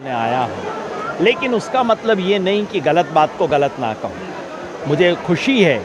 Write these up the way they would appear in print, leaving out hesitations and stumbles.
में आया हूँ, लेकिन उसका मतलब ये नहीं कि गलत बात को गलत ना कहूँ। मुझे खुशी है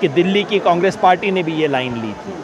कि दिल्ली की कांग्रेस पार्टी ने भी ये लाइन ली थी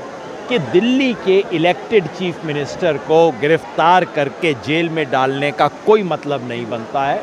कि दिल्ली के इलेक्टेड चीफ मिनिस्टर को गिरफ्तार करके जेल में डालने का कोई मतलब नहीं बनता है।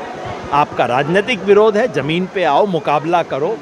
आपका राजनीतिक विरोध है, ज़मीन पे आओ, मुकाबला करो,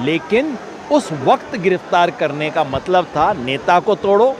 लेकिन उस वक्त गिरफ्तार करने का मतलब था नेता को तोड़ो,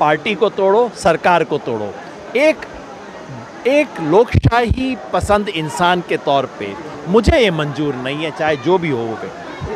पार्टी को तोड़ो, सरकार को तोड़ो। एक लोकशाही पसंद इंसान के तौर पे मुझे ये मंजूर नहीं है, चाहे जो भी हो वो। इस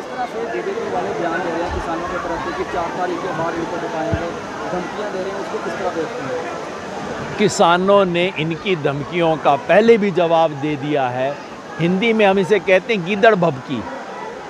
तरह से बीजेपी वाले बयान दे रहे हैं किसानों की तरफ से कि 4 तारीख के बाद इनको बताएंगे, धमकियां दे रहे हैं, उसको किस तरह देखते हैं? किसानों ने इनकी धमकियों का पहले भी जवाब दे दिया है। हिंदी में हम इसे कहते हैं गीदड़ भभकी।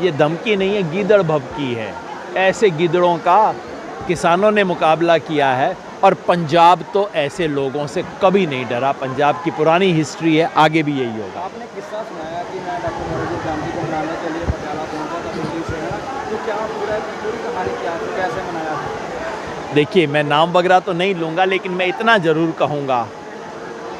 ये धमकी नहीं है, गीदड़ भभकी है। ऐसे गीदड़ों का किसानों ने मुकाबला किया है और पंजाब तो ऐसे लोगों से कभी नहीं डरा। पंजाब की पुरानी हिस्ट्री है, आगे भी यही होगा। आपने किस्सा सुनाया कि मैं डॉक्टर मोरारजी गांधी को मनाने के लिए पटियाला पहुंचा था दिल्ली से, है ना? तो क्या पूरी कहानी क्या थी, कैसे मनाया था? देखिए, मैं नाम वगैरह तो नहीं लूँगा, लेकिन मैं इतना ज़रूर कहूँगा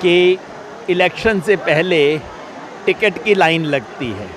कि इलेक्शन से पहले टिकट की लाइन लगती है,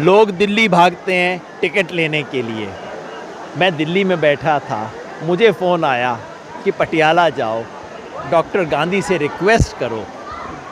लोग दिल्ली भागते हैं टिकट लेने के लिए। मैं दिल्ली में बैठा था, मुझे फ़ोन आया कि पटियाला जाओ, डॉक्टर गांधी से रिक्वेस्ट करो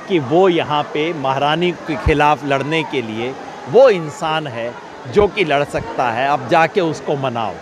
कि वो यहाँ पे महारानी के खिलाफ़ लड़ने के लिए वो इंसान है जो कि लड़ सकता है, अब जाके उसको मनाओ।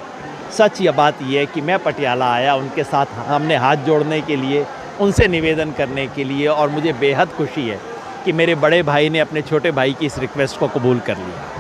सच ये बात ये है कि मैं पटियाला आया उनके साथ, हमने हाथ जोड़ने के लिए, उनसे निवेदन करने के लिए, और मुझे बेहद खुशी है कि मेरे बड़े भाई ने अपने छोटे भाई की इस रिक्वेस्ट को कबूल कर लिया।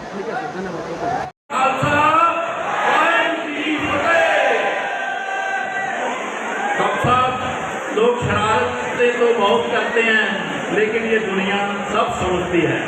लोग शरारतें तो बहुत करते हैं, लेकिन ये दुनिया सब समझती है।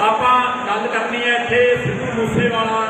ਆਪਾਂ ਗੱਲ ਕਰਨੀ ਹੈ ਇੱਥੇ ਸਿੱਧੂ ਮੂਸੇਵਾਲਾ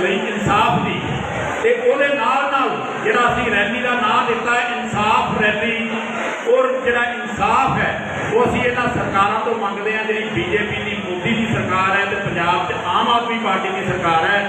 ਲਈ ਇਨਸਾਫ ਦੀ, ਤੇ ਉਹਦੇ ਨਾਲ ਜਿਹੜਾ ਅਸੀਂ ਰੈਲੀ ਦਾ ਨਾਮ ਦਿੱਤਾ ਹੈ ਇਨਸਾਫ ਰੈਲੀ, ਔਰ ਜਿਹੜਾ ਇਨਸਾਫ ਹੈ ਉਹ ਅਸੀਂ ਇਹਨਾਂ ਸਰਕਾਰਾਂ ਤੋਂ ਮੰਗਦੇ ਹਾਂ। ਜਿਹੜੀ ਬੀਜੇਪੀ ਦੀ ਮੋਦੀ ਦੀ ਸਰਕਾਰ ਹੈ ਤੇ ਪੰਜਾਬ 'ਚ ਆਮ ਆਦਮੀ ਪਾਰਟੀ ਦੀ ਸਰਕਾਰ ਹੈ,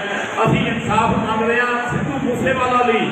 ਅਸੀਂ ਇਨਸਾਫ ਮੰਗਦੇ ਹਾਂ ਸਿੱਧੂ ਮੂਸੇਵਾਲਾ ਲਈ।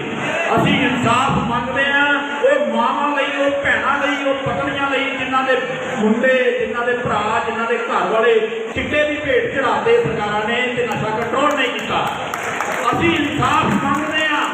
ਅਸੀਂ ਇਨਸਾਫ ਮੰਗਦੇ ਹਾਂ ਉਹ ਮਾਵਾਂ ਲਈ, ਉਹ ਭੈਣਾਂ ਲਈ, ਉਹ ਪਤਨੀਆਂ ਲਈ ਜਿਨ੍ਹਾਂ ਦੇ ਮੁੰਡੇ, ਜਿਨ੍ਹਾਂ ਦੇ ਭਰਾ, ਜਿਨ੍ਹਾਂ ਦੇ ਘਰ ਵਾਲੇ ਚਿੱਟੇ ਦੀ ਭੇਟ ਚੜਾਤੇ ਸਰਕਾਰਾਂ ਨੇ ਤੇ ਨਸ਼ਾ ਕੰਟਰੋਲ ਨਹੀਂ ਕੀਤਾ। ਅਸੀਂ ਇਨਸਾਫ ਮੰਗਦੇ ਹਾਂ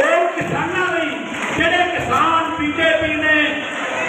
ਉਹ ਕਿਸਾਨਾਂ ਲਈ, ਜਿਹੜੇ ਕਿਸਾਨ ਬੀਜੇਪੀ ਨੇ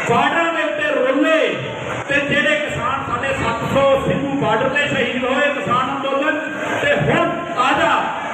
ਬਾਰਡਰਾਂ ਦੇ ਉੱਤੇ ਰੋਲੇ, ਤੇ ਜਿਹੜੇ ਕਿਸਾਨ ਸਾਡੇ 700 ਸਿੰਘੂ ਬਾਰਡਰ ਤੇ ਸ਼ਹੀਦ ਹੋਏ ਕਿਸਾਨ ਅੰਦੋਲਨ, ਤੇ ਹੁਣ ਤਾਜ਼ਾ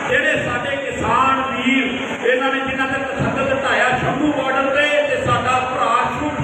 ਜਿਹੜੇ ਸਾਡੇ ਕਿਸਾਨ ਵੀਰ ਇਹਨਾਂ ਨੇ ਜਿਨ੍ਹਾਂ ਤੇ ਤਸ਼ੱਦਦ ਢਾਇਆ ਸ਼ੰਭੂ ਬਾਰਡਰ ਤੇ ਸਾਡਾ ਭਰਾ ਸ਼ੁਭ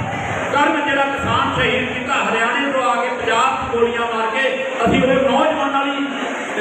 ਕਰਨ ਜਿਹੜਾ ਕਿਸਾਨ ਸ਼ਹੀਦ ਕੀਤਾ ਹਰਿਆਣੇ ਤੋਂ ਆ ਕੇ ਪੰਜਾਬ 'ਚ ਗੋਲੀਆਂ ਮਾਰ ਕੇ, ਅਸੀਂ ਉਹ ਨੌਜਵਾਨਾਂ ਲਈ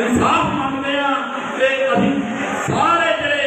ਇਨਸਾਫ ਮੰਗਦੇ ਹਾਂ। ਤੇ ਅਸੀਂ ਸਾਰੇ ਜਿਹੜੇ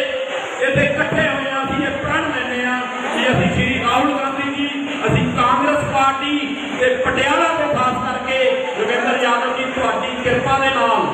ਇੱਥੇ ਇਕੱਠੇ ਹੋਏ ਹਾਂ, ਅਸੀਂ ਇਹ ਪ੍ਰਣ ਲੈਂਦੇ ਹਾਂ ਕਿ ਅਸੀਂ ਸ਼੍ਰੀ ਰਾਹੁਲ ਗਾਂਧੀ ਜੀ, ਅਸੀਂ ਕਾਂਗਰਸ ਪਾਰਟੀ ਤੇ ਪਟਿਆਲਾ ਤੋਂ ਖਾਸ ਕਰਕੇ ਰਵਿੰਦਰ ਯਾਦਵ ਜੀ, ਤੁਹਾਡੀ ਕਿਰਪਾ ਦੇ ਨਾਲ,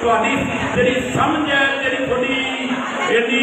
ਤੁਹਾਡੀ ਜਿਹੜੀ ਸਮਝ ਹੈ, ਜਿਹੜੀ ਤੁਹਾਡੀ ਇਹਦੀ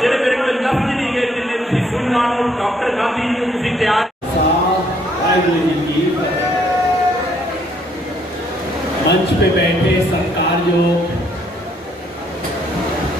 ਜਿਹੜੇ ਮੇਰੇ ਕੋਲ ਲਫ਼ਜ਼ ਨਹੀਂ ਗਏ ਜਿੰਨੇ ਤੁਸੀਂ ਸੁਣਨਾ ਨੂੰ ਡਾਕਟਰ ਗਾਂਧੀ ਜੀ ਨੂੰ ਤੁਸੀਂ ਤਿਆਰ मंच पे बैठे सत्कारयोग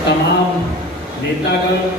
तमाम नेतागण,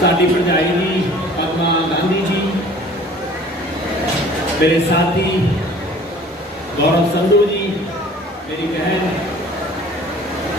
साडी भरजाई जी पद्मा गांधी जी, मेरे साथी गौरव संधू जी, मेरी बहन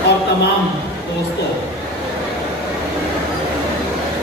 और तमाम दोस्तों,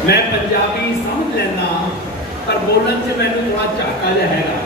मैं पंजाबी समझ लेना पर बोलने से मैंने थोड़ा झाका जिहा हैगा,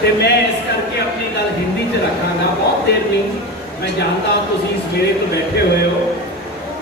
ਤੇ मैं इस करके अपनी गल हिंदी च रखांगा। बहुत देर नहीं, मैं जानता तुसीं सवेरे तो बैठे हुए हो,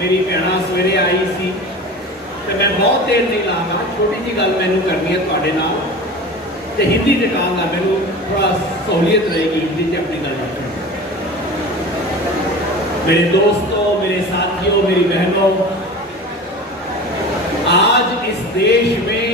मेरी भैणां सवेरे आई सी, तो मैं बहुत देर नहीं लाँगा। छोटी जी गल मैनूं करनी है तुहाडे नाल, ते हिंदी च कहांगा, मैनूं थोड़ा सहूलियत रहेगी हिंदी च अपनी गल रखने। मेरे दोस्तों, मेरे साथियों, मेरी बहनों, आज इस देश में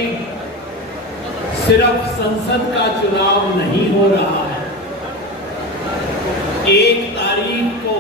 सिर्फ संसद का चुनाव नहीं हो रहा है। 1 तारीख को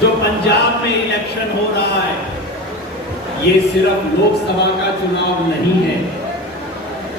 जो पंजाब में इलेक्शन हो रहा है, ये सिर्फ लोकसभा का चुनाव नहीं है,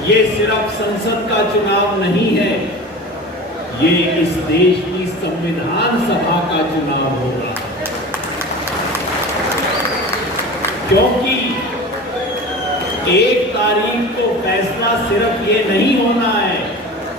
ये सिर्फ संसद का चुनाव नहीं है, ये इस देश की संविधान सभा का चुनाव होगा। क्योंकि 1 तारीख को फैसला सिर्फ ये नहीं होना है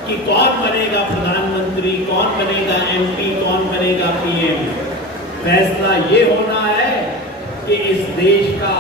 कि कौन बनेगा प्रधानमंत्री, कौन बनेगा एमपी, कौन बनेगा पीएम। फैसला ये होना है कि इस देश का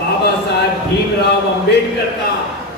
बाबा साहब भीमराव अंबेडकर का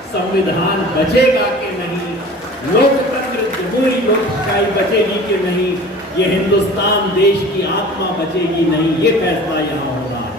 संविधान बचेगा कि नहीं, लोकतंत्र जमहूरी लोकशाही बचेगी कि नहीं, ये हिंदुस्तान देश की आत्मा बचेगी नहीं, ये फैसला यहाँ हो रहा है।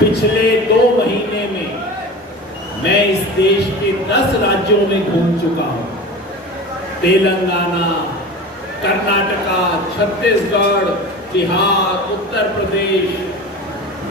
पिछले 2 महीने में मैं इस देश के 10 राज्यों में घूम चुका हूं। तेलंगाना, कर्नाटका, छत्तीसगढ़, बिहार, उत्तर प्रदेश,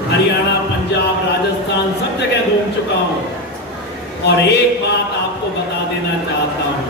हरियाणा, पंजाब, राजस्थान, सब जगह घूम चुका हूं। और एक बात आपको बता देना चाहता हूं,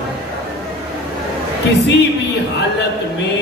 किसी भी हालत में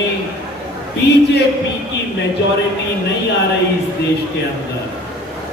बीजेपी की मेजॉरिटी नहीं आ रही इस देश के अंदर।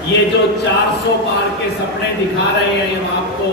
ये जो 400 पार के सपने दिखा रहे हैं आपको,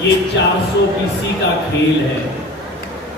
ये 420 का खेल है।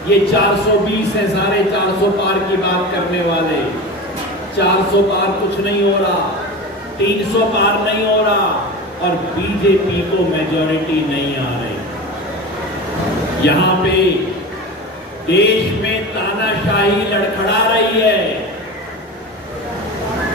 ये 420 है, सारे 400 पार की बात करने वाले। 400 पार कुछ नहीं हो रहा, 300 पार नहीं हो रहा, और बीजेपी को मेजॉरिटी नहीं आ रही। यहां पे देश में तानाशाही लड़खड़ा रही है।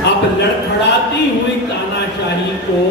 अब लड़खड़ाती हुई तानाशाही को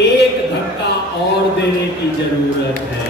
एक धक्का और देने की जरूरत है।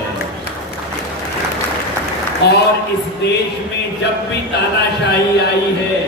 और इस देश में जब भी तानाशाही आई है,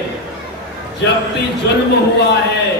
जब भी जुल्म हुआ है,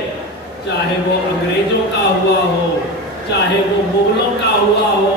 चाहे वो अंग्रेजों का हुआ हो, चाहे वो मुगलों का हुआ हो,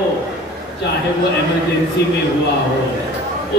चाहे वो इमरजेंसी में हुआ हो,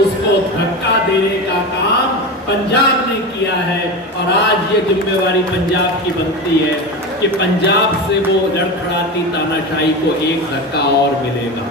उसको धक्का देने का काम पंजाब ने किया है। और आज ये जिम्मेवारी पंजाब की बनती है कि पंजाब से वो लड़खड़ाती तानाशाही को एक धक्का और मिलेगा।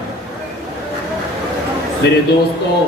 मेरे दोस्तों,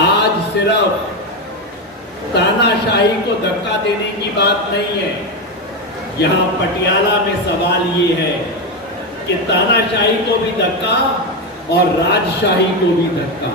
आज सिर्फ तानाशाही को धक्का देने की बात नहीं है। यहां पटियाला में सवाल ये है कि तानाशाही को भी धक्का और राजशाही को भी धक्का,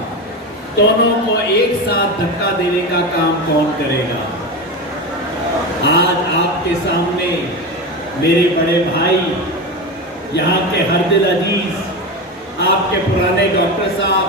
दोनों को एक साथ धक्का देने का काम कौन करेगा। आज आपके सामने मेरे बड़े भाई, यहाँ के हरदिल अजीज, आपके पुराने डॉक्टर साहब,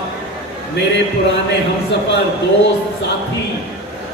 मेरे पुराने हमसफर, दोस्त, साथी,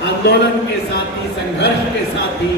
आंदोलन के साथी, संघर्ष के साथी,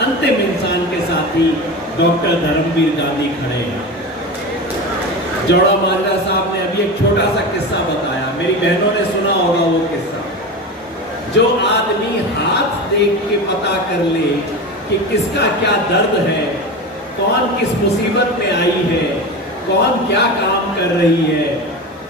अंतिम इंसान के साथी डॉक्टर धर्मवीर गांधी खड़े हैं। जोड़ा माजरा साहब ने अभी एक छोटा सा किस्सा बताया, मेरी बहनों ने सुना होगा वो किस्सा। जो आदमी हाथ देख के पता कर ले कि किसका क्या दर्द है, कौन किस मुसीबत में आई है, कौन क्या काम कर रही है,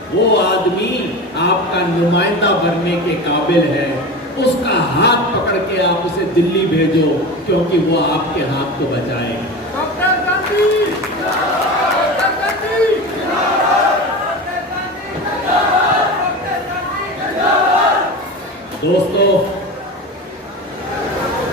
वो आदमी आपका नुमाइंदा बनने के काबिल है। उसका हाथ पकड़ के आप उसे दिल्ली भेजो, क्योंकि वो आपके हाथ को बचाएगा। डॉक्टर गांधी, दोस्तों,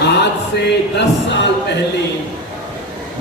आज से 10 साल पहले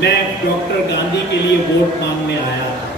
मैं डॉक्टर गांधी के लिए वोट मांगने आया था।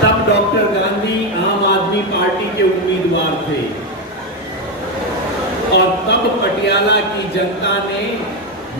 तब डॉक्टर गांधी आम आदमी पार्टी के उम्मीदवार थे और तब पटियाला की जनता ने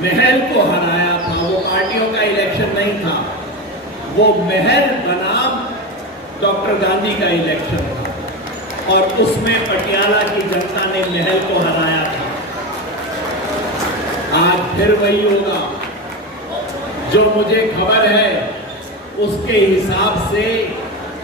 महल को हराया था। वो पार्टियों का इलेक्शन नहीं था, वो महल बनाम डॉक्टर गांधी का इलेक्शन था और उसमें पटियाला की जनता ने महल को हराया था। आज फिर वही होगा। जो मुझे खबर है उसके हिसाब से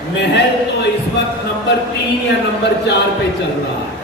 महल तो इस वक्त नंबर 3 या नंबर 4 पे चल रहा है।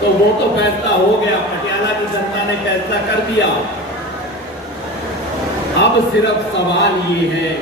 तो वो तो फैसला हो गया, पटियाला की जनता ने फैसला कर दिया। अब सिर्फ सवाल ये है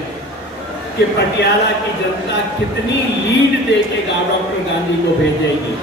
कि पटियाला की जनता कितनी लीड देके डॉक्टर गांधी को भेजेगी।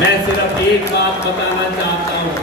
मैं सिर्फ एक बात बताना चाहता हूं,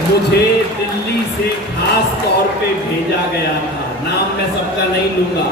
मुझे दिल्ली से खास तौर पे भेजा गया था, नाम मैं सबका नहीं लूंगा।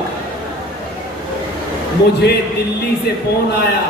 मुझे दिल्ली से फोन आया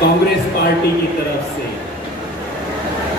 कांग्रेस पार्टी की तरफ से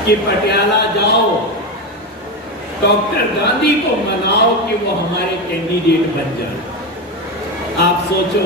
कि पटियाला जाओ, डॉक्टर गांधी को मनाओ कि वो हमारे कैंडिडेट बन जाए। आप सोचो,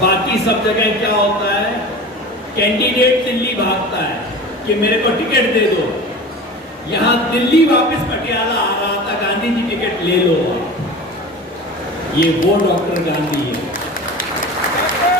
बाकी सब जगह क्या होता है, कैंडिडेट दिल्ली भागता है कि मेरे को टिकट दे दो, यहां दिल्ली वापस पटियाला आ रहा था, गांधी जी टिकट ले लो। ये वो डॉक्टर गांधी है।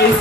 इस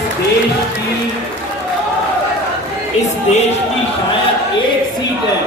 देश की शायद एक सीट है,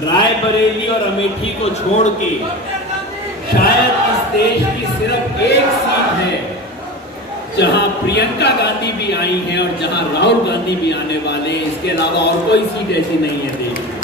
रायबरेली और अमेठी को छोड़ के शायद इस देश की सिर्फ एक सीट है जहां प्रियंका गांधी भी आई हैं और जहां राहुल गांधी भी आने वाले हैं। इसके अलावा और कोई सीट ऐसी नहीं है देश में।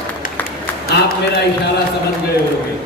आप मेरा इशारा समझ गए होंगे।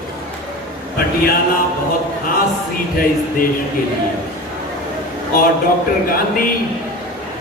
पटियाला बहुत खास सीट है इस देश के लिए, और डॉक्टर गांधी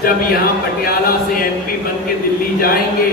जब यहां पटियाला से एमपी बन के दिल्ली जाएंगे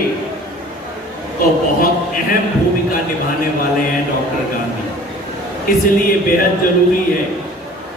तो बहुत अहम भूमिका निभाने वाले हैं डॉक्टर गांधी। इसलिए बेहद जरूरी है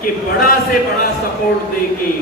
कि बड़ा से बड़ा सपोर्ट देके,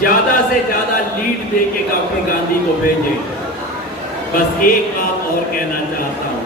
ज्यादा से ज्यादा लीड देके डॉक्टर गांधी को भेजें। बस एक बात और कहना चाहता हूं,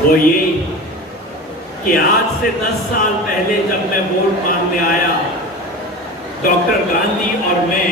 वो ये कि आज से 10 साल पहले जब मैं वोट मांगने आया, डॉक्टर गांधी और मैं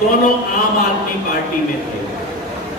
दोनों आम आदमी पार्टी में थे।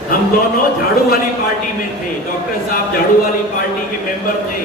हम दोनों झाड़ू वाली पार्टी में थे। डॉक्टर साहब झाड़ू वाली पार्टी के मेंबर थे,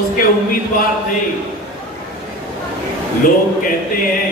उसके उम्मीदवार थे। लोग कहते हैं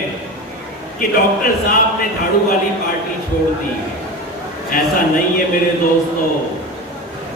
कि डॉक्टर साहब ने झाड़ू वाली पार्टी छोड़ दी। ऐसा नहीं है मेरे दोस्तों।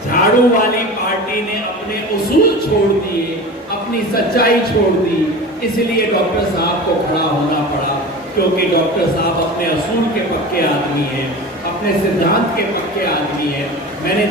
झाड़ू वाली पार्टी ने अपने उसूल छोड़ दिए, अपनी सच्चाई छोड़ दी, इसलिए डॉक्टर साहब को खड़ा होना पड़ा, क्योंकि डॉक्टर साहब अपने असूल के पक्के आदमी हैं, अपने सिद्धांत के पक्के आदमी हैं। मैंने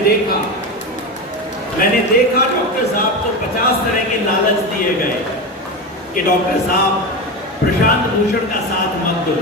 देखा डॉक्टर साहब को 50 तरह के लालच दिए गए कि डॉक्टर साहब प्रशांत भूषण का साथ मत दो,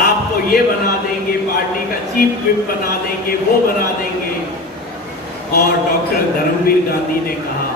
आपको ये बना देंगे, पार्टी का चीफ व्हिप बना देंगे, वो बना देंगे। और डॉक्टर धर्मवीर गांधी ने कहा,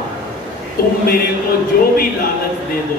तुम मेरे को जो भी लालच दे दो,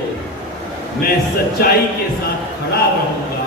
मैं सच्चाई के साथ खड़ा रहूंगा।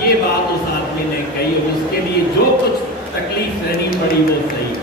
ये बात उस आदमी ने कही, उसके लिए जो कुछ तकलीफ सहनी पड़ी वो सही।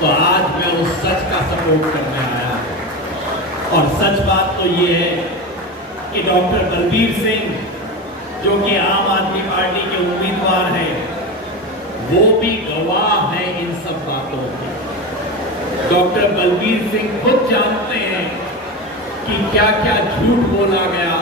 तो आज मैं उस सच का सपोर्ट करने आया, और सच बात तो ये है कि डॉक्टर बलबीर सिंह, जो कि आम आदमी पार्टी के उम्मीदवार हैं, वो भी गवाह हैं इन सब बातों के। डॉक्टर बलबीर सिंह खुद जानते हैं कि क्या क्या झूठ बोला गया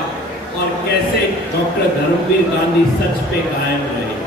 और कैसे डॉक्टर धर्मवीर गांधी सच पे कायम रहे।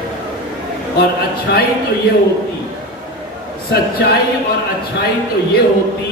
और अच्छाई तो ये होती, सच्चाई और अच्छाई तो ये होती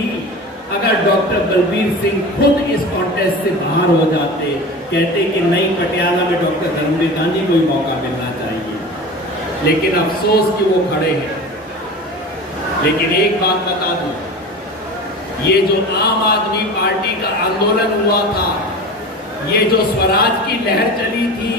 अगर डॉक्टर बलबीर सिंह खुद इस कॉन्टेस्ट से बाहर हो जाते, कहते कि नहीं, पटियाला में डॉक्टर धर्मवीर गांधी को ही मौका मिलना चाहिए। लेकिन अफसोस कि वो खड़े हैं। लेकिन एक बात बता दूं, ये जो आम आदमी पार्टी का आंदोलन हुआ था, ये जो स्वराज की लहर चली थी,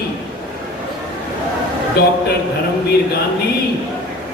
डॉक्टर धर्मवीर गांधी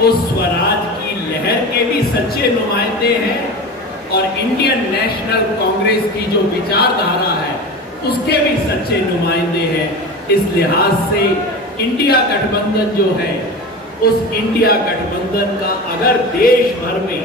उस स्वराज की लहर के भी सच्चे नुमाइंदे हैं, और इंडियन नेशनल कांग्रेस की जो विचारधारा है उसके भी सच्चे नुमाइंदे हैं। इस लिहाज से इंडिया गठबंधन जो है, उस इंडिया गठबंधन का अगर देश भर में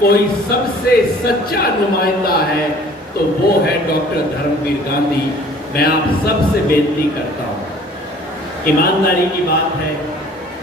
कोई सबसे सच्चा नुमाइंदा है तो वो है डॉक्टर धर्मवीर गांधी। मैं आप सबसे बेनती करता हूं, ईमानदारी की बात है,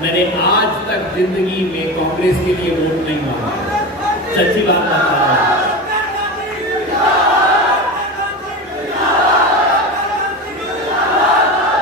मैंने आज तक जिंदगी में कांग्रेस के लिए वोट नहीं मांगा। सच्ची बात बता रहा हूं।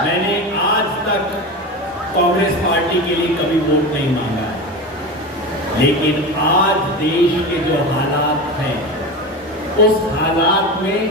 मैंने आज तक कांग्रेस पार्टी के लिए कभी वोट नहीं मांगा। लेकिन आज देश के जो हालात हैं, उस हालात में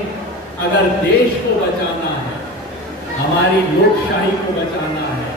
अगर देश को बचाना है, हमारी लोकशाही को बचाना है,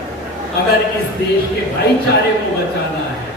अगर इस देश के भाईचारे को बचाना है,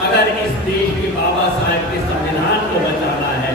अगर इस देश के बाबा साहेब के संविधान को बचाना है,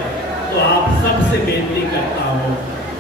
तो आप सबसे बेनती करता हूं,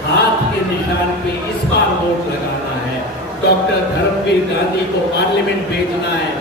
हाथ के निशान पे इस बार वोट लगाना है। डॉक्टर धर्मवीर गांधी को पार्लियामेंट भेजना है,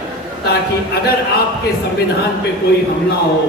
ताकि अगर आपके संविधान पे कोई हमला हो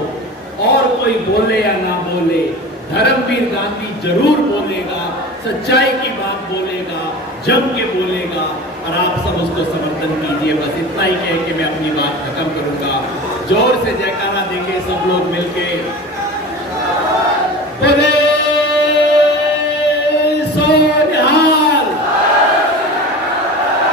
और कोई बोले या ना बोले, धर्मवीर गांधी जरूर बोलेगा, सच्चाई की बात बोलेगा, जम के बोलेगा, और आप सब उसको समर्थन कीजिए। बस इतना ही कह के मैं अपनी बात खत्म करूंगा। जोर से जयकारा देंगे सब लोग मिलके।